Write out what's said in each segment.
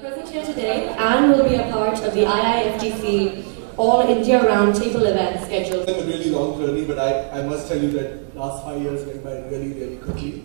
Present here today, Anne will be a part of the IIFTC All India Roundtable event scheduled. It's a really long journey, but I must tell you that last 5 years went by really quickly.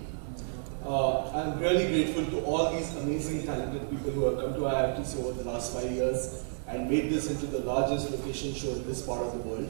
I'm really grateful to all these amazing talented people who have come to IIFTC over the last 5 years and made this into the largest location show in this part of the world.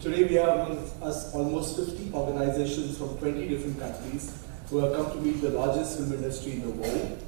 Today we have among us almost 50 organizations from 20 different countries who have come to meet the largest film industry in the world.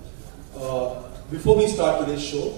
Before we start today's show,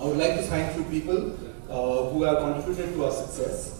I would like to thank a few people who have contributed to our success.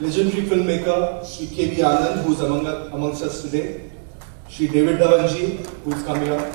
Legendary filmmaker Shri K.V. Anand, who is amongst us today. Shri David Dhawan ji, who is coming up.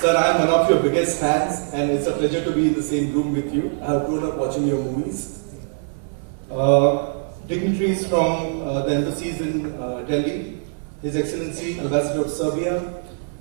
Sir, I am one of your biggest fans, and it's a pleasure to be in the same room with you. I have grown up watching your movies. Dignitaries from the embassies in Delhi, His Excellency Ambassador of Serbia,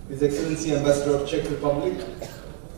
His Excellency Ambassador of Czech Republic.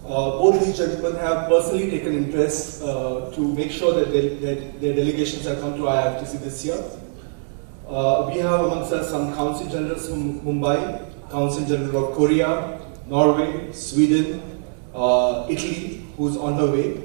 Both these gentlemen have personally taken interest to make sure that their delegations have come to IIFTC this year. We have amongst us some Council Generals from Mumbai, Council General of Korea, Norway, Sweden, Italy, who's on her way.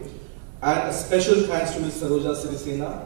And a special thanks to Ms. Saroja Sirisena,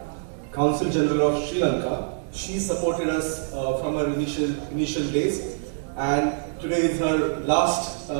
Council General of Sri Lanka. She supported us from her initial days, and today is her last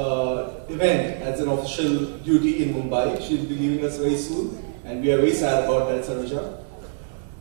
event as an official duty in Mumbai. She'll be leaving us very soon, and we are very sad about that, Saroja.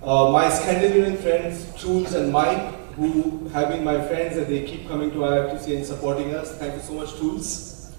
My Scandinavian friends, Truls and Mike, who have been my friends and they keep coming to IIFTC and supporting us. Thank you so much, Truls.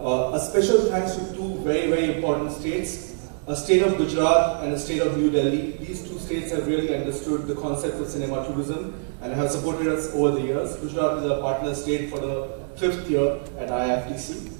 A special thanks to two very important states, a state of Gujarat and a state of New Delhi. These two states have really understood the concept of cinema tourism and have supported us over the years. Gujarat is a partner state for the 5th year at IIFTC.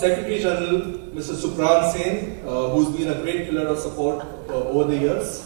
Secretary General Mr. Supran Sen, who's been a great pillar of support over the years.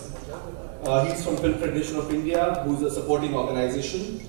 He's from Film Federation of India, who's a supporting organization.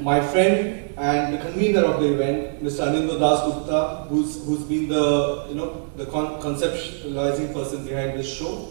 My friend and the convener of the event, Mr. Anindra Das Gupta, who's been the conceptualizing person behind this show.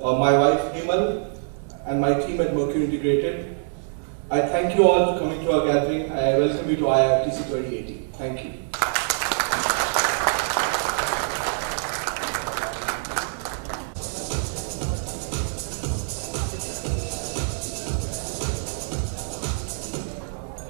My wife Himal and my team at Mercury Integrated. I thank you all for coming to our gathering. I welcome you to IIFTC 2018. Thank you.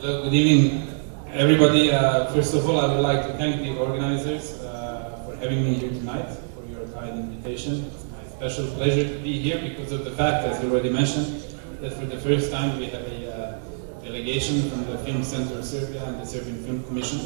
Hello, good evening, everybody. First of all, I would like to thank the organizers for having me here tonight, for your kind invitation. It's my special pleasure to be here because of the fact, as you already mentioned, that for the first time we have a delegation from the Film Center of Serbia and the Serbian Film Commission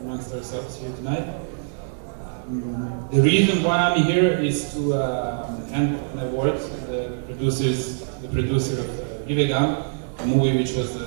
amongst ourselves here tonight. The reason why I'm here is to hand an award to the producer of Vivegam, a movie which was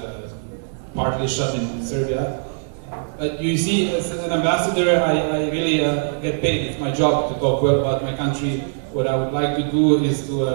partly shot in Serbia. But you see, as an ambassador, I really get paid. It's my job to talk well about my country. What I would like to do is to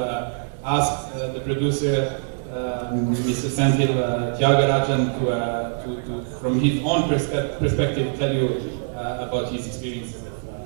ask the producer, Mr. Senthil Tyagarajan, to from his own perspective, tell you about his experiences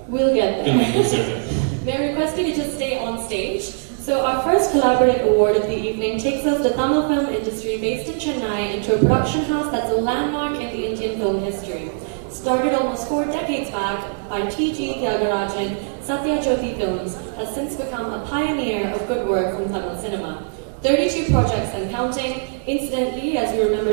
We'll get filming in Serbia. May I request you to just stay on stage? So our first collaborative award of the evening takes us the Tamil film industry based in Chennai into a production house that's a landmark in the Indian film history. Started almost 4 decades back by T.G. Tyagarajan, Satya Jyoti Films has since become a pioneer of good work from Tamil cinema. 32 projects and counting. Incidentally, as we remember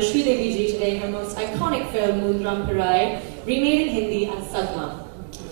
Sridevi ji today, her most iconic film, Moondram Pirai, remade in Hindi as Sadma,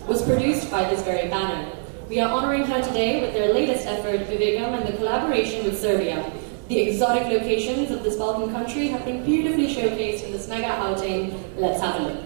was produced by this very banner. We are honoring her today with their latest effort, Vivegam, and the collaboration with Serbia. The exotic locations of this Balkan country have been beautifully showcased in this mega outing. Let's have a look.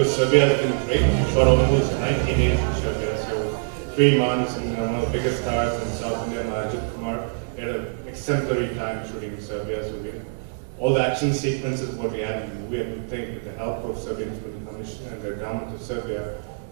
course, Serbia has been great. We shot almost 90 days in Serbia, so 3 months, and one of the biggest stars in South India, Mahurats, had an exemplary time shooting in Serbia. So all the action sequences what we had in the movie, I would think with the help of Serbian Film Commission and their government of Serbia,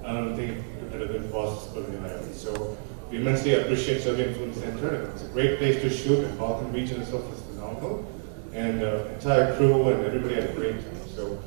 I don't think it would have been possible anywhere else. So we immensely appreciate Serbian Film Center. It's a great place to shoot, and Balkan region itself is phenomenal. And the entire crew and everybody had a great time. So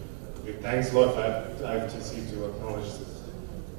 thanks a lot for IIFTC to acknowledge this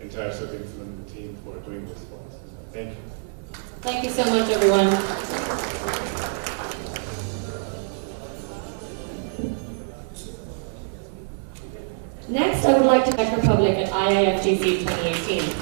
entire Serbian film team for doing this for us. Thank you. Thank you so much, everyone. Next, I would like to thank Republic at IIFTC 2018.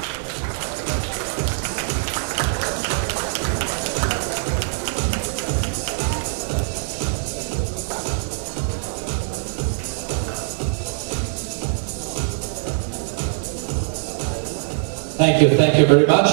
Thank you very much.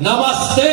Namaste!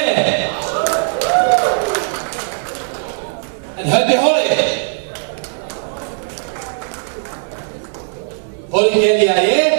And happy Holi! Holi ke liye aaye,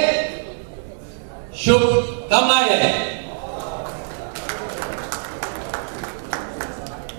shubh kamnaye.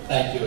Thank you.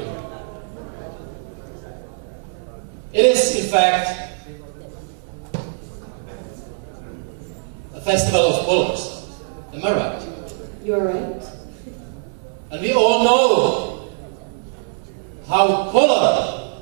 It is, in fact, a festival of colors. Am I right? You're right. And we all know how color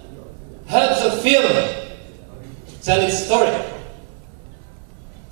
helps a film tell its story.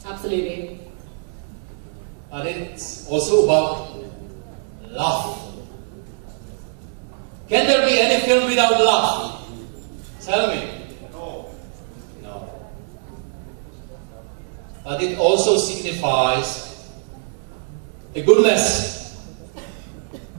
Absolutely. But it's also about love. Can there be any film without love? Tell me. No. But it also signifies the goodness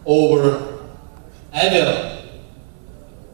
over evil,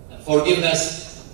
and forgiveness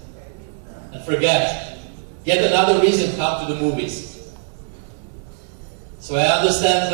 and forget. Yet another reason to come to the movies. So I understand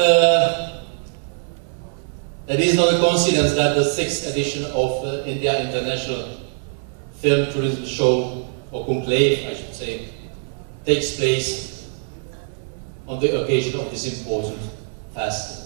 that it is not a coincidence that the 6th edition of India International Film Tourism Show, or Conclave I should say, takes place on the occasion of this important festival.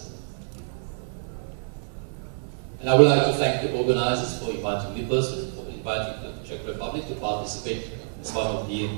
And I would like to thank the organizers for inviting me personally, for inviting the Czech Republic to participate as one of the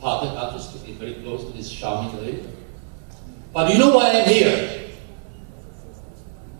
partner countries to be very close to this charming lady. But you know why I'm here?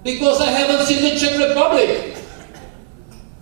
Because I haven't seen the Czech Republic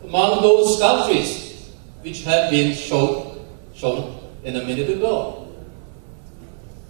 among those countries which have been shown in a minute ago.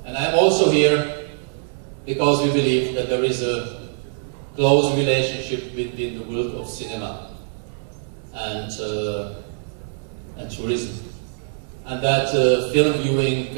And I'm also here because we believe that there is a close relationship between the world of cinema and tourism, and that film viewing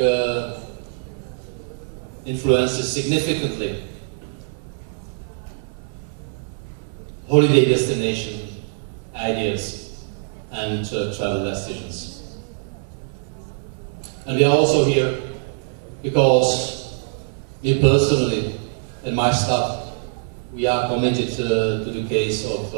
influences significantly holiday destination ideas and travel decisions. And we are also here because me personally and my staff, we are committed to the case of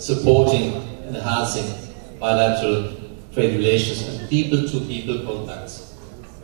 supporting and enhancing bilateral trade relations and people-to-people contacts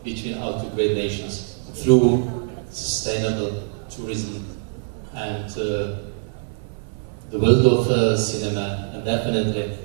between our two great nations through sustainable tourism and the world of cinema, and definitely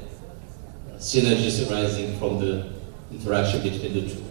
synergies arising from the interaction between the two.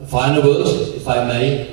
A final word, if I may,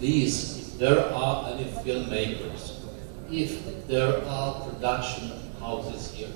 please. If there are any filmmakers, if there are production houses here,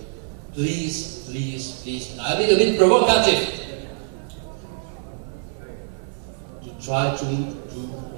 please, please, please, and I'll be a bit provocative, to try to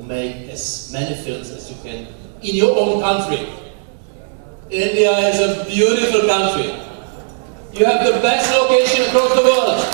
make as many films as you can in your own country. India is a beautiful country. You have the best location across the world.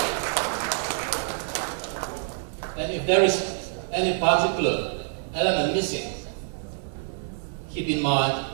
And if there is any particular element missing, keep in mind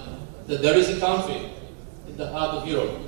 that there is a country in the heart of Europe,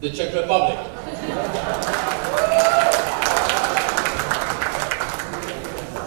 the Czech Republic.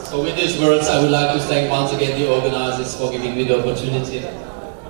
So with these words, I would like to thank once again the organizers for giving me the opportunity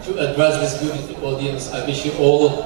to address this beautiful audience. I wish you all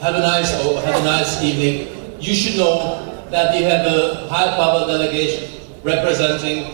have a nice evening. You should know that we have a high-power delegation representing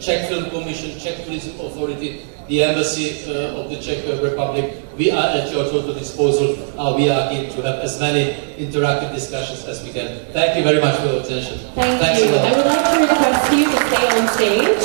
Czech Film Commission, Czech Tourism Authority, the Embassy of the Czech Republic. We are at your total disposal. We are here to have as many interactive discussions as we can. Thank you very much for your attention. Thanks you. I would like to request you to stay on stage.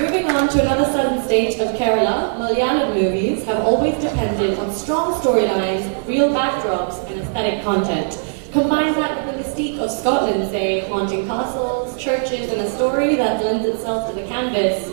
Moving on to another southern state of Kerala, Malayalam movies have always depended on strong storylines, real backdrops, and aesthetic content. Combine that with the mystique of Scotland, say, haunting castles, churches, and a story that lends itself to the canvas,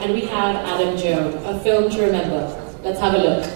and we have Adam Joe, a film to remember. Let's have a look.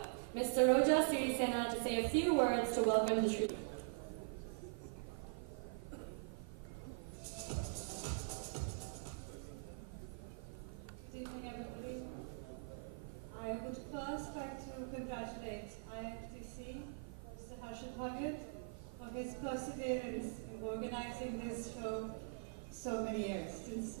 So many years, since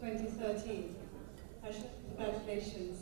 2013. Congratulations.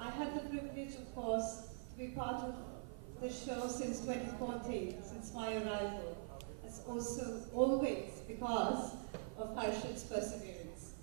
I had the privilege, of course, to be part of the show since 2014, since my arrival. It's also always because of Harshit's perseverance.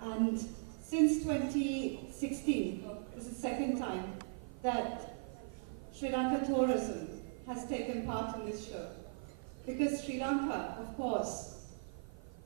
And since 2016, this is the second time that Sri Lanka tourism has taken part in this show. Because Sri Lanka, of course,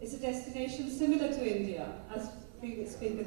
is a destination similar to India, as previous speaker,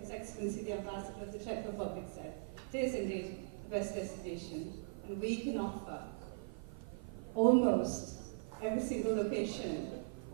His Excellency the Ambassador of the Czech Republic said. It is indeed the best destination, and we can offer almost every single location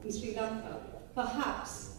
in Sri Lanka, perhaps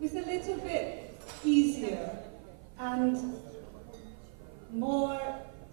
with a little bit easier and more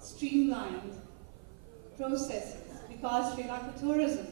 streamlined processes, because Sri Lanka tourism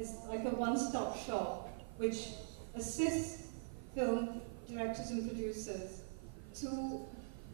is like a one-stop shop which assists film directors and producers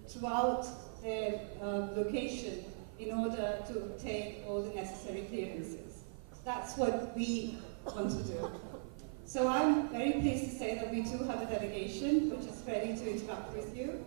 throughout their location in order to obtain all the necessary clearances. That's what we want to do. So I'm very pleased to say that we too have a delegation which is ready to interact with you,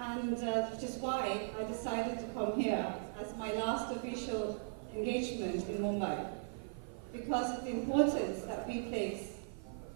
and which is why I decided to come here as my last official engagement in Mumbai, because of the importance that we place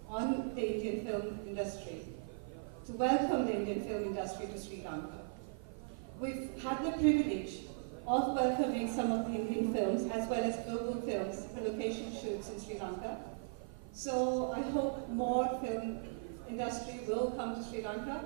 on the Indian film industry, to welcome the Indian film industry to Sri Lanka. We've had the privilege of welcoming some of the Indian films as well as global films for location shoots in Sri Lanka. So I hope more film industry will come to Sri Lanka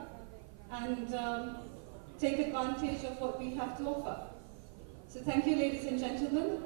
and take advantage of what we have to offer. So thank you, ladies and gentlemen,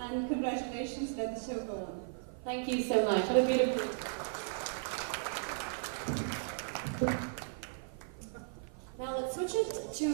and congratulations. Let the show go on. Thank you so much. Have a beautiful. Now let's switch it to.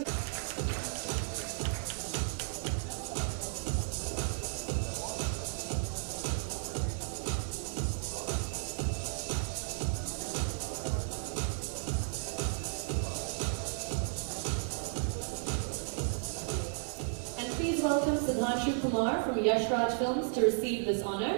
And please welcome Siddharth. Sudhanshu Kumar from Yash Raj Films to receive this honor.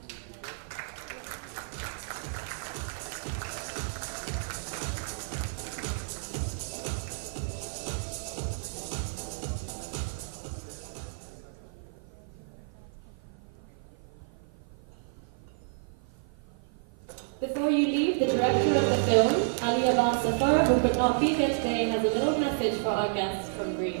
Before you leave, the director of the film, Ali Abbas Safar, who could not be here today, has a little message for our guests from Greece.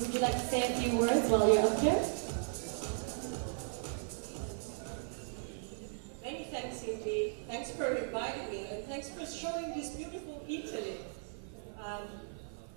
Would you like to say a few words while you're up here? Many thanks indeed. Thanks for inviting me, and thanks for showing this beautiful Italy.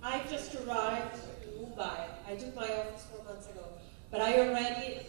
I've just arrived in Mumbai. I took my office 4 months ago, but I already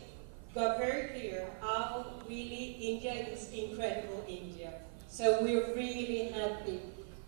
got very clear how really India is incredible India. So we're really happy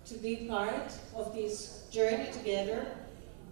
to be part of this journey together.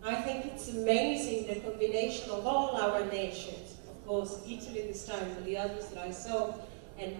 I think it's amazing the combination of all our nations. Of course, Italy this time, but the others that I saw, and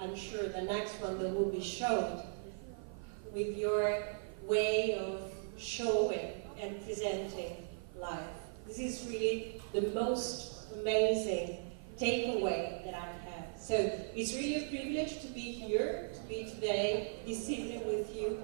I'm sure the next one that will be shown, with your way of showing and presenting life. This is really the most amazing takeaway that I've had. So it's really a privilege to be here, to be today, this evening with you,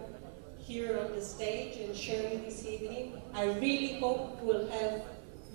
here on the stage and sharing this evening. I really hope we'll have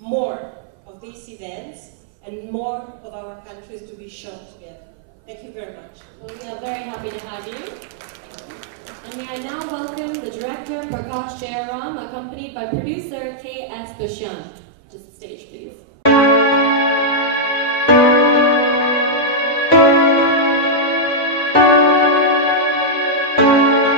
more of these events and more of our countries to be shown together. Thank you very much. Well, we are very happy to have you. And may I now welcome the director, Prakash Jayaram, accompanied by producer K.S. Dushyant. To the stage, please.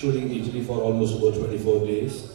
shooting Italy for almost about 24 days,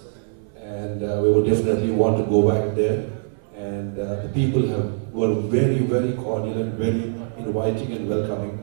and we would definitely want to go back there. And the people were very, very cordial and very inviting and welcoming,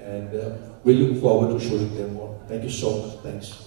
and we look forward to shooting them more. Thank you so much. Thanks.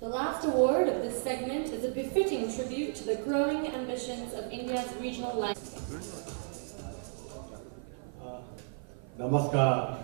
The last award of this segment is a befitting tribute to the growing ambitions of India's regional language. Namaskar.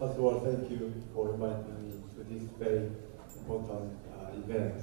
First of all, thank you for inviting me to this very important event.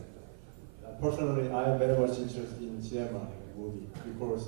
Personally, I am very much interested in cinema movie because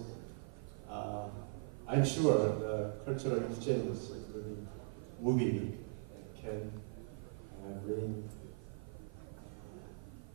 I'm sure the cultural exchange, including movie, can bring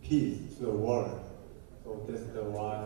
peace to the world. So that's why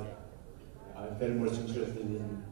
I'm very much interested in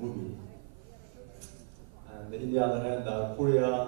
movie. And in the other hand, Korea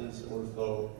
is also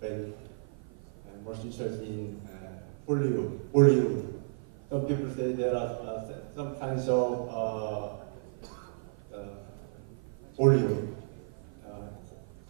very much interested in Bollywood. Some people say there are some kinds of Bollywood.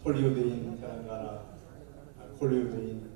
Hollywood in Telangana, Hollywood in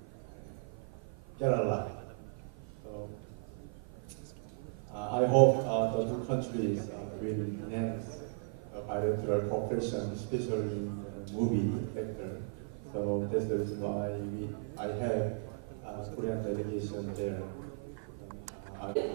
Kerala. So I hope the two countries will enhance bilateral cooperation, especially in the movie sector. So that's the reason why I have a Korean delegation there.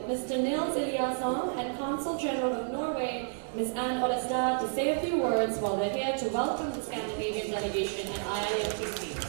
Mr. Nils Eliasson and Consul General of Norway, Ms. Anne Ollestad, to say a few words while they're here to welcome the Scandinavian delegation at IIFTC.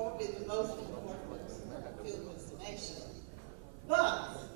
probably the most important film destination. But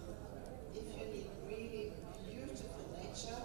if you need really beautiful nature,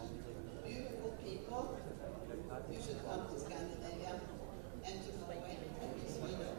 beautiful people, you should come to Scandinavia and to Norway and to Sweden.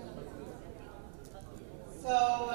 So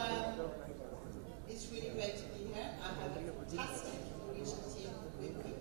it's really great to be here. I have a fantastic Norwegian team with me,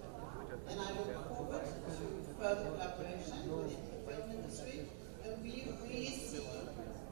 and I look forward to further collaboration within the film industry. And we really see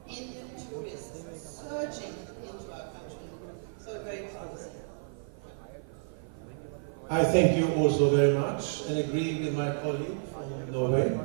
Indian tourists surging into our country. So very promising. I thank you also very much and agree with my colleague from Norway.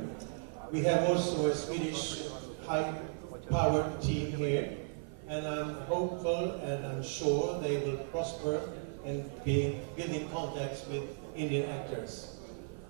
We have also a Swedish high-powered team here, and I'm hopeful and I'm sure they will prosper and be building contacts with Indian actors.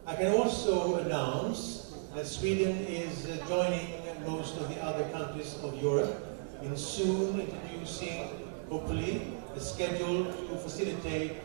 I can also announce that Sweden is joining most of the other countries of Europe in soon introducing, hopefully, a schedule to facilitate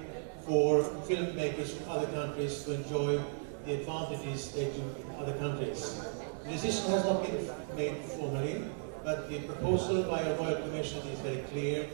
for filmmakers from other countries to enjoy the advantages they do in other countries. The decision has not been made formally, but the proposal by our Royal Commission is very clear,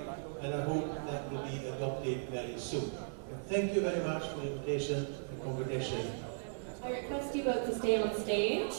and I hope that will be adopted very soon. And thank you very much for the invitation and congratulations. I request you both to stay on stage.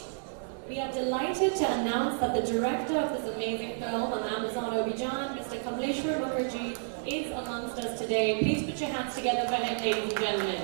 We are delighted to announce that the director of this amazing film on Amazon Obijan, Mr. Kamleshwar Mukherjee, is amongst us today. Please put your hands together for him, ladies and gentlemen.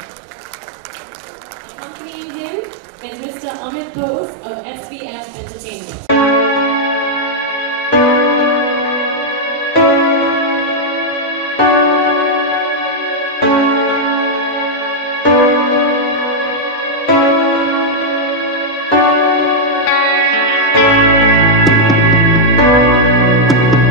Accompanying him is Mr. Amit Bose of SVF Entertainment.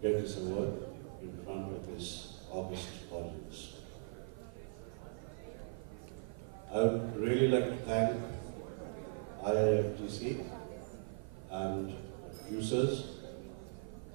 Get this award in front of this august audience. I would really like to thank IIFTC and producers,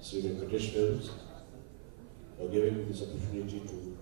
Sweden British Films, for giving me this opportunity to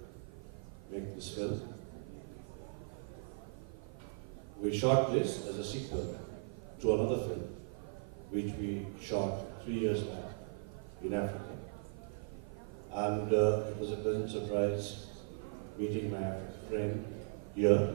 make this film. We shot this as a sequel to another film, which we shot 3 years back in Africa. And it was a pleasant surprise meeting my friend here,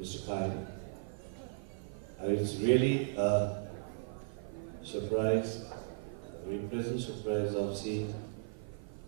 Mr. Kine. And it's really a surprise, a very pleasant surprise of seeing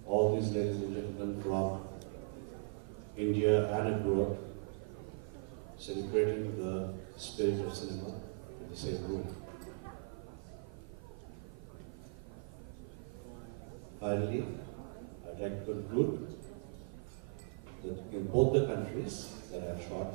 all these ladies and gentlemen from India and abroad celebrating the spirit of cinema in the same room. Finally, I'd like to conclude that in both the countries that I have shot,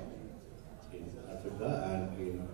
in Africa and in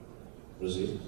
Brazil,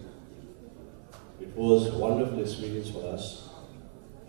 it was a wonderful experience for us,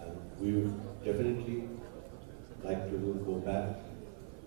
and we would definitely like to go back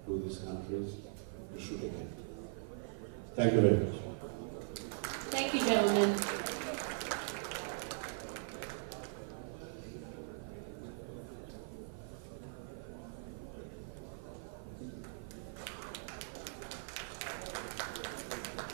to these countries to shoot again. Thank you very much. Thank you, gentlemen.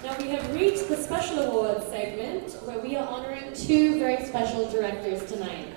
Now we have reached the special awards segment where we are honoring two very special directors tonight.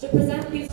To present these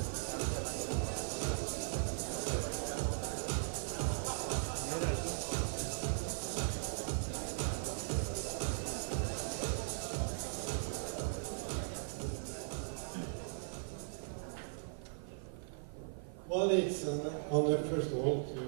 Well, it's an honor, first of all, to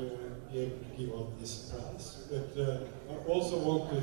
be able to give out this prize. But I also want to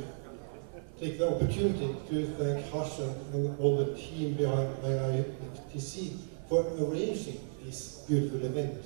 take the opportunity to thank Harsha and all the team behind IIFTC for arranging this beautiful event.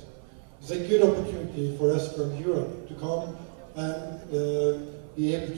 It's a good opportunity for us from Europe to come and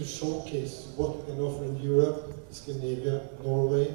to showcase what we can offer in Europe, Scandinavia, Norway,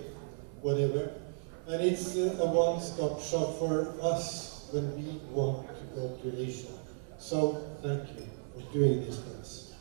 whatever. And it's a one-stop shop for us when we want to go to Asia. So thank you for doing this for us.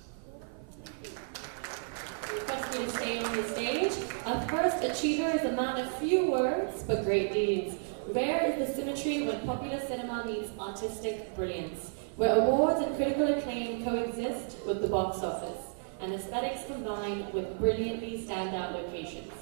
Request me to stay on the stage. Our first achiever is a man of few words but great deeds. Rare is the symmetry when popular cinema meets artistic brilliance, where awards and critical acclaim coexist with the box office, and aesthetics combine with brilliantly standout locations.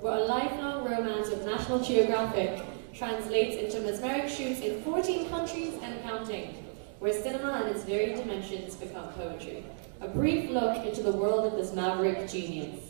Where a lifelong romance with National Geographic translates into mesmeric shoots in 14 countries and counting, where cinema and its varied dimensions become poetry. A brief look into the world of this maverick genius.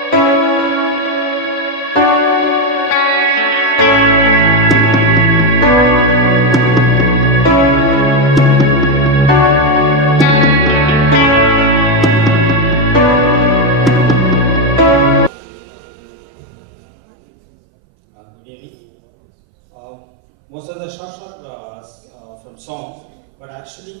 Most of the shots are from songs, but actually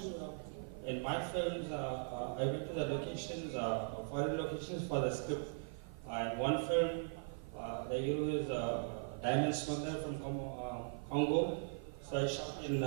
in my films I went to the locations, foreign locations for the script. In one film, the hero is a diamond smuggler from Congo, so I shot in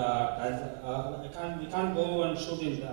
we can't go and shoot in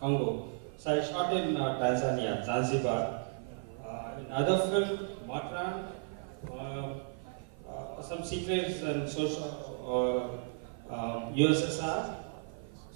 Congo, so I shot in Tanzania, Zanzibar. In other film, Matran, some secrets and social USSR.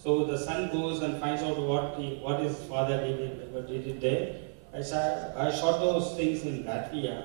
So the son goes and finds out what his father did there. I shot those things in Latvia,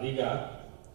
Riga.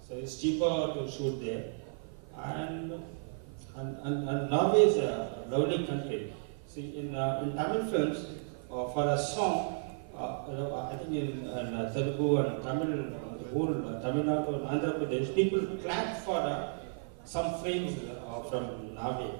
So it's cheaper to shoot there. And Norway is a lovely country. See, in Tamil films, for a song, I think in Telugu and Tamil, the whole Tamil Nadu and Andhra Pradesh, people clap for some frames from Norway,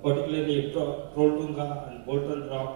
particularly Trolltunga and Bolton Rock.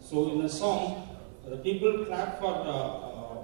So in a song, the people clap for,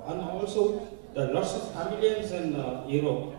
and also the lots of Tamilians in Europe,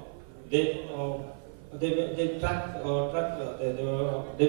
they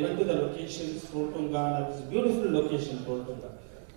went to the locations, Trolltunga, and it's a beautiful location, Trolltunga.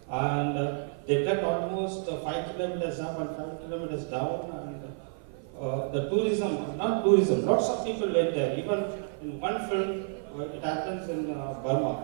And they trekked almost 5 kilometers up and 5 kilometers down, and the tourism, not tourism, lots of people went there. Even in one film, it happens in Burma.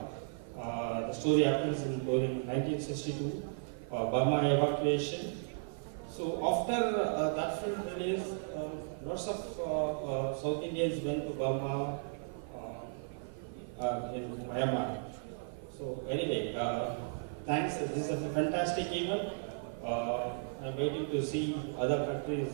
The story happens during 1962, Burma evacuation. So after that film release, lots of South Indians went to Burma in Myanmar. So anyway, thanks. This is a fantastic event. I'm waiting to see other countries'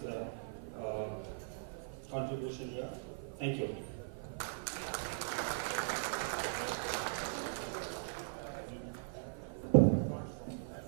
contribution here. Thank you.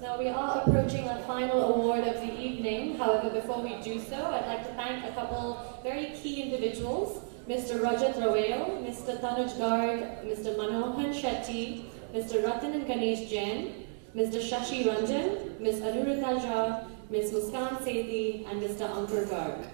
Now we are approaching our final award of the evening. However, before we do so, I'd like to thank a couple very key individuals, Mr. Rajat Rawale, Mr. Tanuj Garg, Mr. Manohan Shetty, Mr. Ratan and Ganesh Jain, Mr. Shashi Ranjan, Ms. Anuradha Jha, Ms. Muskan Sethi, and Mr. Ankur Garg.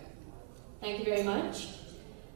Thank you very much.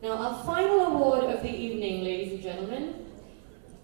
Now, our final award of the evening, ladies and gentlemen.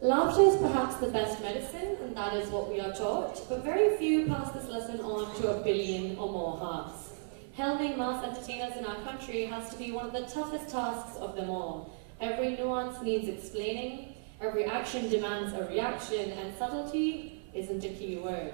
Laughter is perhaps the best medicine, and that is what we are taught, but very few pass this lesson on to 1 billion or more hearts. Helming mass entertainers in our country has to be one of the toughest tasks of them all. Every nuance needs explaining, every action demands a reaction, and subtlety isn't a key word.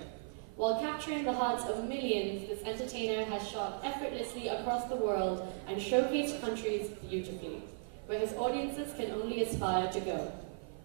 While capturing the hearts of millions, this entertainer has shot effortlessly across the world and showcased countries beautifully, where his audiences can only aspire to go.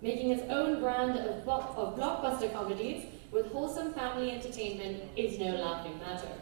Making his own brand of blockbuster comedies with wholesome family entertainment is no laughing matter.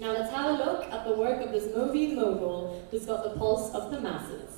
Now let's have a look at the work of this movie mogul who's got the pulse of the masses.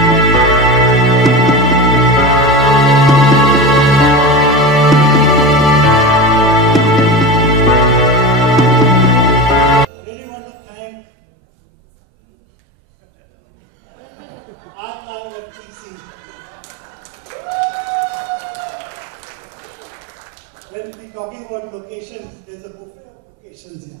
when we're talking about locations, there's a buffet of locations here.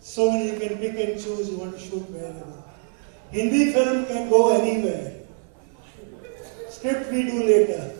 So many you can pick and choose, you want to shoot wherever. Hindi film can go anywhere. Script we do later.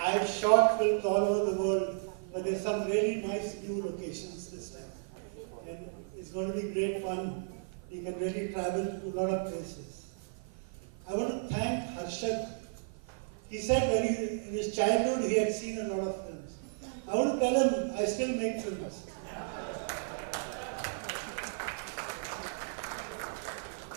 I've shot films all over the world, but there's some really nice new locations this time. And it's going to be great fun. You can really travel to a lot of places. I want to thank Harshad. He said that in his childhood he had seen a lot of films. I want to tell him I still make films.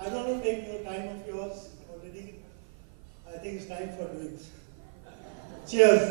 I don't want to take more time of yours already. I think it's time for drinks. Cheers.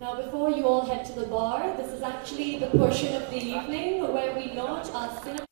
Now, before you all head to the bar, this is actually the portion of the evening where we launch our cinema.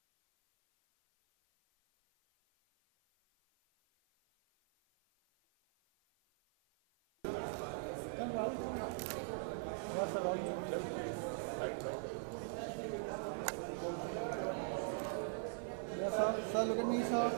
Sir, look at me, sir.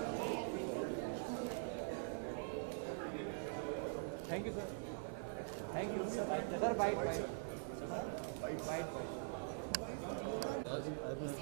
Thank you, sir. Thank you, sir. Sir, bite.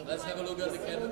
Let's have a look at the camera.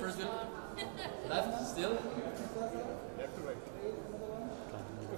First left, still. Left to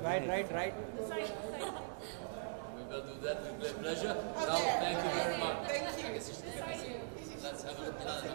right. Right. We will do that with great pleasure. Now, thank you very much. Thank you. Let's have a look at the camera.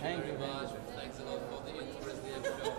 Thank you very much. Thanks a lot for the interest in the show.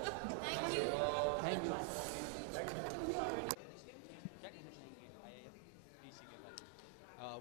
Thank you. Thank you.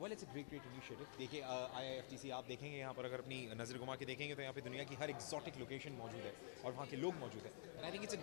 Well, it's a great initiative. देखिए IIFTC आप देखेंगे यहाँ पर अगर अपनी नज़र घुमा के देखेंगे तो यहाँ पे दुनिया की हर exotic location मौजूद है और वहाँ के लोग मौजूद हैं. And I think it's a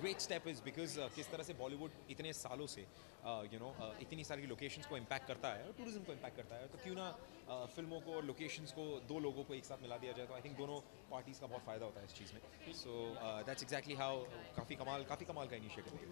great step is because किस तरह से Bollywood इतने सालों से इतनी सारी locations को impact करता है और tourism को impact करता है तो क्यों ना फिल्मों को और locations को दो लोगों को एक साथ मिला दिया जाए तो I think दोनों parties का बहुत फ़ायदा होता है इस चीज़ में. So that's exactly how काफ़ी कमाल का initiative है.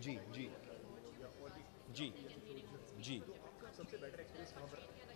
जी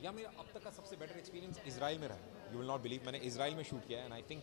या मेरा अब तक का सबसे बेटर एक्सपीरियंस इजराइल में रहा है. यू विल नॉट बिलीव मैंने इजराइल में शूट किया है and I think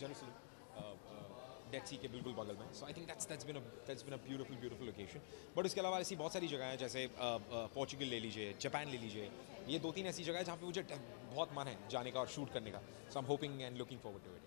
Jerusalem Dead Sea के बिल्कुल बगल में. So I think that's been a beautiful location. But उसके अलावा ऐसी बहुत सारी जगह हैं जैसे पोर्चुगल ले लीजिए, जापान ले लीजिए. ये 2-3 ऐसी जगह है जहाँ पे मुझे बहुत मन है जाने का और शूट करने का. So I am hoping and looking forward to it.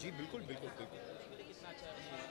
जी बिल्कुल.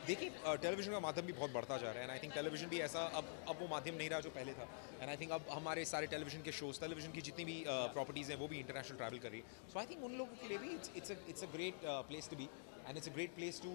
देखिए टेलीविज़न का माध्यम भी बहुत बढ़ता जा रहा है एंड आई थिंक टेलीविज़न भी ऐसा अब वो माध्यम नहीं रहा जो पहले था. एंड आई थिंक अब हमारे सारे टेलीविज़न के शोज़, टेलीविज़न की जितनी भी प्रॉपर्टीज़ हैं वो भी इंटरनेशनल ट्रैवल कर रही है. सो आई थिंक उन लोगों के लिए भी it's a great place to be and it's a great place to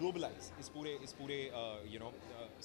globalise इस पूरे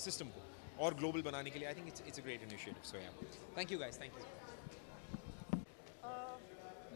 सिस्टम को और ग्लोबल बनाने के लिए. I think it's a great initiative. So yeah thank you guys. Thank you.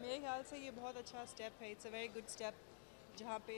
मेरे ख्याल से ये बहुत अच्छा स्टेप है. It's a very good step जहाँ पे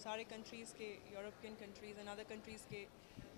सारे कंट्रीज़ के, European countries and other countries के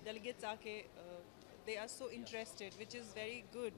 डेलीगेट्स आके they are so interested which is very good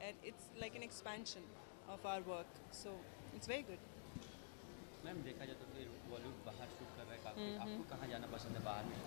and it's like an expansion of our work. So it's very good. Ma'am देखा जाए तो बॉलीवुड बाहर शूट कर रहा है काफ़ी. आपको कहाँ जाना पसंद है बाहर में?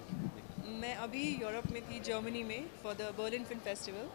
मैं अभी यूरोप में थी, जर्मनी में for the Berlin film festival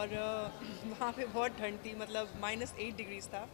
और वहाँ पे बहुत ठंड थी, मतलब -8 डिग्रीज था.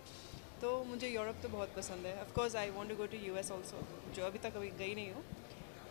तो मुझे यूरोप तो बहुत पसंद है. Of course I want to go to US also, जो अभी तक कभी गई नहीं हूँ.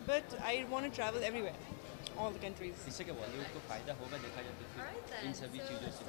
But I want to travel everywhere, all the countries. इससे क्या बॉलीवुड को फ़ायदा होगा देखा जाए तो इन सभी चीज़ों से?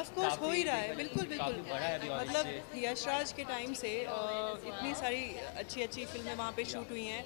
ऑफ कोर्स हो ही रहा है. बिल्कुल. मतलब यशराज के टाइम से इतनी सारी अच्छी फिल्में वहाँ पे शूट हुई हैं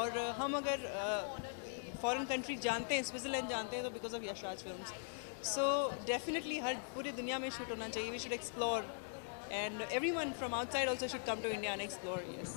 और हम अगर फॉरेन कंट्री जानते हैं, स्विट्ज़रलैंड जानते हैं तो because of Yash Raj films. So definitely हर पूरी दुनिया में शूट होना चाहिए. We should explore and everyone from outside also should come to India and explore. Yes.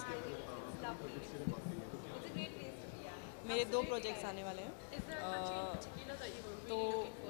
मेरे 2 प्रोजेक्ट्स आने वाले हैं तो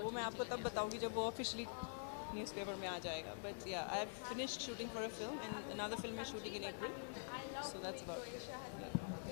वो मैं आपको तब बताऊंगी जब वो ऑफिशियली न्यूज़पेपर में आ जाएगा. बट या I have finished shooting for a film and another film is shooting in April. So that's about it.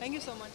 Thank you so much.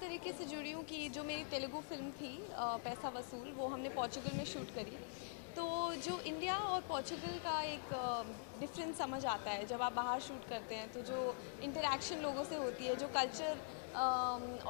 तरीके से जुड़ी हूँ कि जो मेरी तेलुगु फिल्म थी पैसा वसूल, वो हमने पोर्चुगल में शूट करी। तो जो इंडिया और पोर्चुगल का एक डिफरेंस समझ आता है जब आप बाहर शूट करते हैं, तो जो इंटरेक्शन लोगों से होती है, जो कल्चर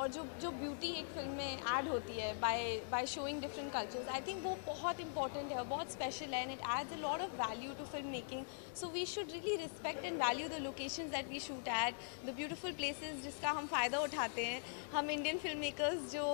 और जो ब्यूटी एक फिल्म में ऐड होती है by showing different cultures, I think वो बहुत इंपॉर्टेंट है, बहुत स्पेशल है, and it aids a lot of value to film making. So we should really respect and value the locations that we shoot at, the beautiful places जिसका हम फ़ायदा उठाते हैं। हम इंडियन फिल्म मेकर्स जो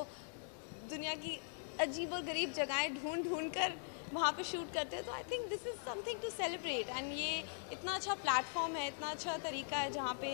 दुनिया की अजीब और गरीब जगहें ढूंढ कर वहाँ पे शूट करते हैं, तो I think this is something to celebrate. And ये इतना अच्छा प्लेटफॉर्म है, इतना अच्छा तरीका है जहाँ पे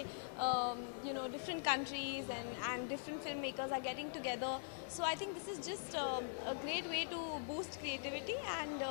you know different countries and different film makers are getting together. So I think this is just a great way to boost creativity and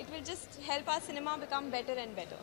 it will just help our cinema become better and better.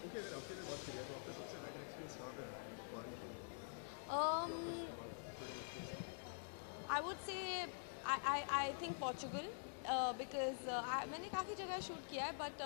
I would say I think Portugal because मैंने काफ़ी जगह shoot किया है, but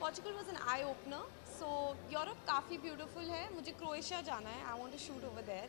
Portugal was an eye opener. So Europe काफ़ी beautiful है, मुझे Croatia जाना है, I want to shoot over there.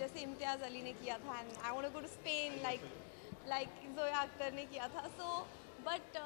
जैसे इम्तियाज़ अली ने किया था, and I want to go to Spain like Zoya Akhtar ने किया था. So but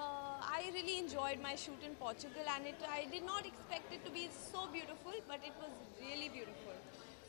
I really enjoyed my shoot in Portugal, and I did not expect it to be so beautiful, but it was really beautiful.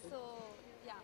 So yeah.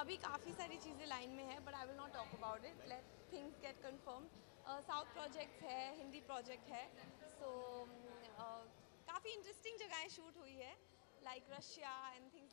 अभी काफ़ी सारी चीज़ें line में है, but I will not talk about it, let things get confirm. South project है, Hindi project है, सो काफ़ी interesting जगहें शूट हुई है, लाइक रशिया एंड थिंग्स